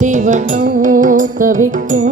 വണ്ണോ തവിക്കും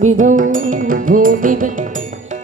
വിധൗ ഭൂമിവൻ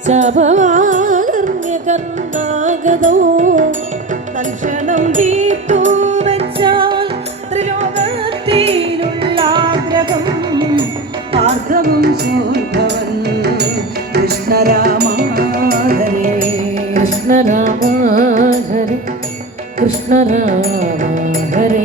ശാപവാകർണ്യ കർണാഗതോ തൽക്ഷണം തീർത്തു വെച്ചാൽ ത്രിലോകത്തിലുള്ള ആഗ്രഹം ആർദ്രവും ശോഭവൻ കൃഷ്ണരാമാഹരേ കൃഷ്ണരാമാഹരേ കൃഷ്ണരാമാഹരേ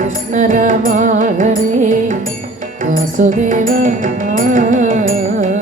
കൃഷ്ണരാമാഹരേ വാസുദേവ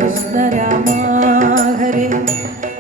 കൃഷ്ണരാമാഹരേ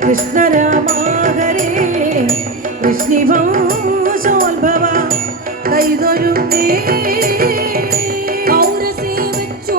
കൃഷ്ണരാമാഹരേ വിഷ്ണിഭൂഷോത്ഭവ കൈതൊഴുന്നേ ഔരസേവച്ചു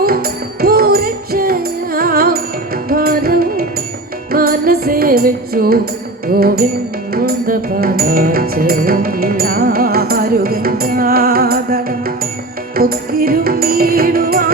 ഭൂരക്ഷയാം ഭാരം മാനസേവച്ചു ഗോവിന്ദ പാദാചരം ആരുഗംഗാതടം പൊക്കിരുന്നീടുവാൻ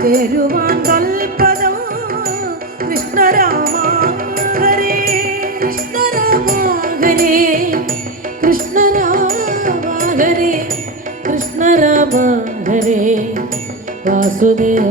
തരുവാൻ കൽപ്പദം കൃഷ്ണരാമാഹരേ കൃഷ്ണരാമാഹരേ കൃഷ്ണരാമാഹരേ കൃഷ്ണരാമാഹരേ വാസുദേവ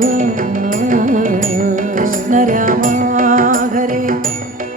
കൃഷ്ണരാമാഹരേ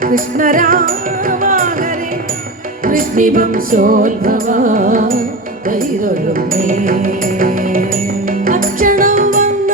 കൃഷ്ണരാമാഹരേ വൃഷ്ണിവംശോത്ഭവ കൈതൊഴുന്നേ അക്ഷണം വന്ന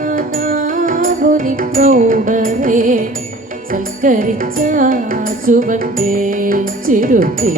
നാനാമുനി പ്രൗഢരേ സൽക്കരിച്ച ശുഭന്റെ ചിരുത്തി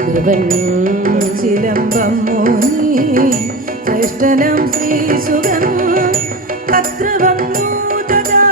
ധ്രുവൻ ചിലമ്പം മോനി ശ്രേഷ്ഠനം ശ്രീസുഖം അത്ര വന്നു തഥാ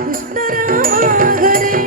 കൃഷ്ണരാമാഹരേ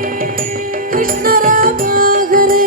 കൃഷ്ണരാമാഹരേ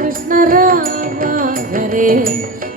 കൃഷ്ണരാമാഹരേ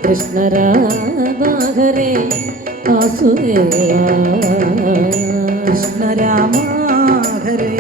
കൃഷ്ണരാമാഹരേ വാസുദേവ കൃഷ്ണരാമാഹരേ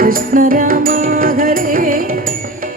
കൃഷ്ണരാമാഹരേ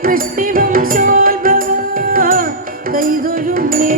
വൃഷ്ണിവംശോത്ഭവ കൈതൊഴുന്നേ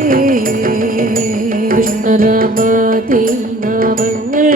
കൃഷ്ണരാമാതി നാമങ്ങൾ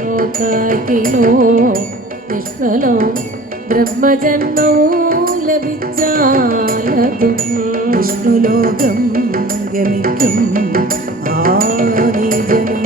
നോക്കാക്കിലോ നിഷ്ഫലോ ബ്രഹ്മജന്മവും ലഭിച്ചാലതും വിഷ്ണുലോകം ഗമിക്കും ആനീജനം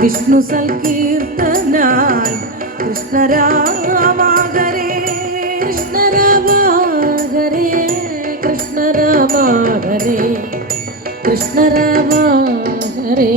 വിഷ്ണു സൽകീർത്തനാൽ കൃഷ്ണരാമാഹരേ കൃഷ്ണരാമാഹരേ കൃഷ്ണരാമാഹരേ കൃഷ്ണരാമാഹരേ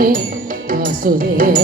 വാസുദേവ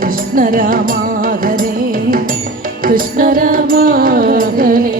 കൃഷ്ണരാമാഹരേ കൃഷ്ണരാമാഹരേ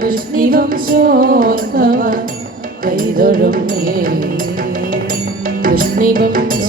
വൃഷ്ണിവംശോത്ഭവ കൈതൊഴുന്നേ വൃഷ്ണിവംശ